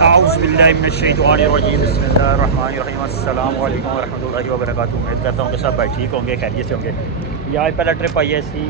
औज़ुबिल्लाहिमिनश्शैतानिर्रजीम बिस्मिल्लाहिर्रहमानिर्रहीम अस्सलामु अलैकुम वरहमतुल्लाहि वबरकातुहू। उम्मीद करता हूँ कि सब भाई ठीक होंगे, खैरियत से होंगे। ये आज पहला ट्रिप आई है सी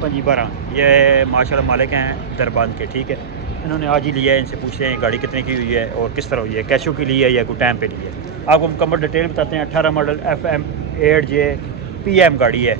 2512। ये माशाल्लाह मालिक हैं दरबान के, ठीक है। इन्होंने आज ही लिया है, इनसे पूछते हैं गाड़ी कितने की हुई है और किस तरह हुई है, कैशों की ली है या कोई टाइम पे ली है। आपको मुकम्मल डिटेल बताते हैं। 18 मॉडल FM 8J PM गाड़ी है,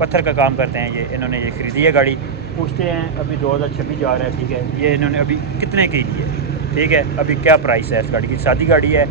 पत्थर का काम करते हैं ये। इन्होंने ये ख़रीदी है गाड़ी। पूछते हैं अभी 2026 जा रहा है, ठीक है। ये इन्होंने अभी कितने की ली है, ठीक है। अभी क्या प्राइस है इस गाड़ी की, सादी गाड़ी है,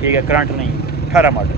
ठीक है, करंट नहीं, 18 मॉडल।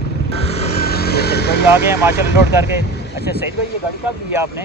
भाई आ गए हैं माशाल्लाह लोड करके। अच्छा सईद भाई, ये गाड़ी कब ली है आपने,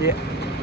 ये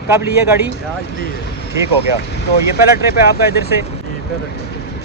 कब ली है गाड़ी? आज ली है। ठीक हो गया। तो ये पहला ट्रिप है आपका इधर से? पहले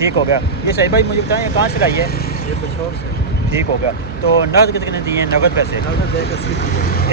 ठीक हो गया। ये सईद भाई मुझे बताएं, ये कहाँ से लाई है? ये पेशोर से। ठीक हो गया। तो नगद कितने दिए हैं, नगद पैसे? नगद 180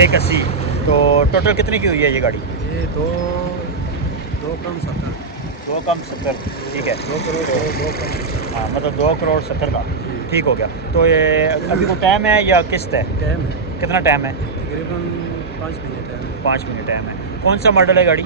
180। तो टोटल कितने की हुई है ये गाड़ी? ये दो कम 70। 2 कम 70, ठीक है। 2 करोड़ दो कम। हाँ, मतलब 2 करोड़ 70 का। ठीक हो गया। तो ये अभी को टाइम है या किस्त है? टाइम है कितना टाइम है? तकरीबन 5 महीने टाइम है। 5 महीने टाइम है। कौन सा मॉडल है गाड़ी?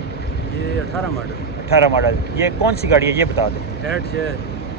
ये 18 मॉडल 18 मॉडल। ये कौन सी गाड़ी है ये बता दें। 8J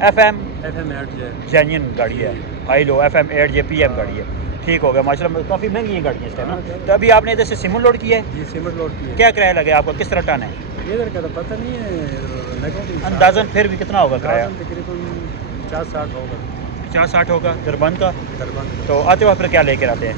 FM 8J जेन्युइन गाड़ी है, high low FM 8J PM गाड़ी है। ठीक हो गया माशाल्लाह, काफ़ी महंगी है गाड़ी है इस टाइम ना। तो अभी आपने इधर से सिमन लोड किया है? जी सीमेंट लोड की है। क्या किराया लगे आपको, किस तरह टन है? इधर का तो पता नहीं है, लगभग अंदाज़न फिर भी कितना होगा किराया? तकरीबन 50-60 होगा। 50-60 होगा दरबंद का। दरबंद तो आते वक्त फिर क्या लेकर आते हैं?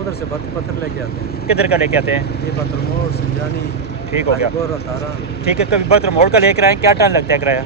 उधर से पत्थर लेके आते हैं। किधर का लेके आते हैं? ये पत्थर मोड़ संजानी। ठीक हो गया। तारा। ठीक है। कभी बत्र मोड़ का लेकर आए, क्या टन लगता है किराया?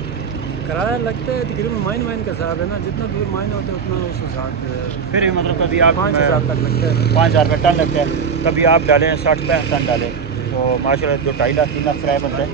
किराया लगता है तकरीबन माइन का हिसाब है ना, जितना दूर माइन होते हैं उतना उस हिसाब से। फिर भी मतलब कभी आप 5,000 तक लगता है। 5,000 रुपये टन लगता है। कभी आप डालें 60-65 टन डालें तो माशाल्लाह 2-2.5 लाख 3 लाख किराया बनता है।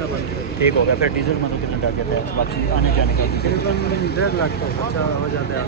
ठीक हो गया। फिर डीजल मतलब कितना डाल जाता है बाकी आने जाने का? तकरीबन 1.5 लाख तो खर्चा हो जाता है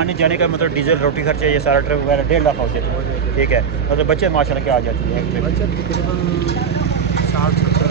आने जाने का। मतलब डीजल रोटी खर्चे ये सारा ट्रिप वगैरह 1.5 लाख हो जाता है। ठीक है। मतलब बच्चे माशाल्लाह क्या आ जाती है का। बचत तकरीबन 60-70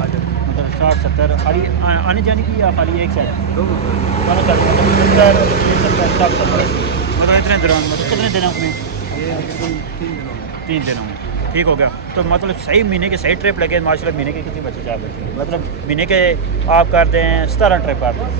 आ जाती है। मतलब 60-70 खाली आने जाने की या खाली एक साइड? दोनों मतलब इतने दौरान मतलब कितने दिनों में? ये तकरीबन 3 दिनों में। 3 दिनों में। ठीक हो गया। तो मतलब सही महीने के सही ट्रिप लगे माशाल्लाह। महीने के कितनी बचत आ जाती है? मतलब महीने के आप करते हैं 17 ट्रिप करते हैं,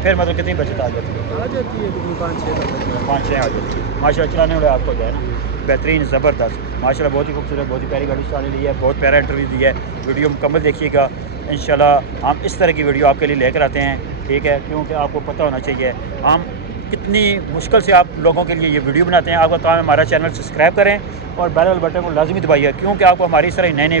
फिर मतलब कितनी बचत आ जाती है? आ जाती है तकरीबन 5-6 तक। 5-6 आ जाती है माशाल्लाह। चलाने वाले आपको जो है ना बेहतरीन ज़बरदस्त माशाल्लाह, बहुत ही खूबसूरत, बहुत ही प्यारी गाड़ी चलाने ली है, बहुत प्यारा इंटरव्यू दिया है। वीडियो मुकम्मल देखिएगा, इंशाल्लाह हम इस तरह की वीडियो आपके लिए लेकर आते हैं, ठीक है। क्योंकि आपको पता होना चाहिए हम कितनी मुश्किल से आप लोगों के लिए ये वीडियो बनाते हैं। आपका काम है हमारा चैनल सब्सक्राइब करें और बेल बटन को लाजमी दबाइए, क्योंकि आपको हमारी इस तरह नई नई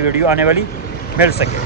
वीडियो आने वाली मिल सके।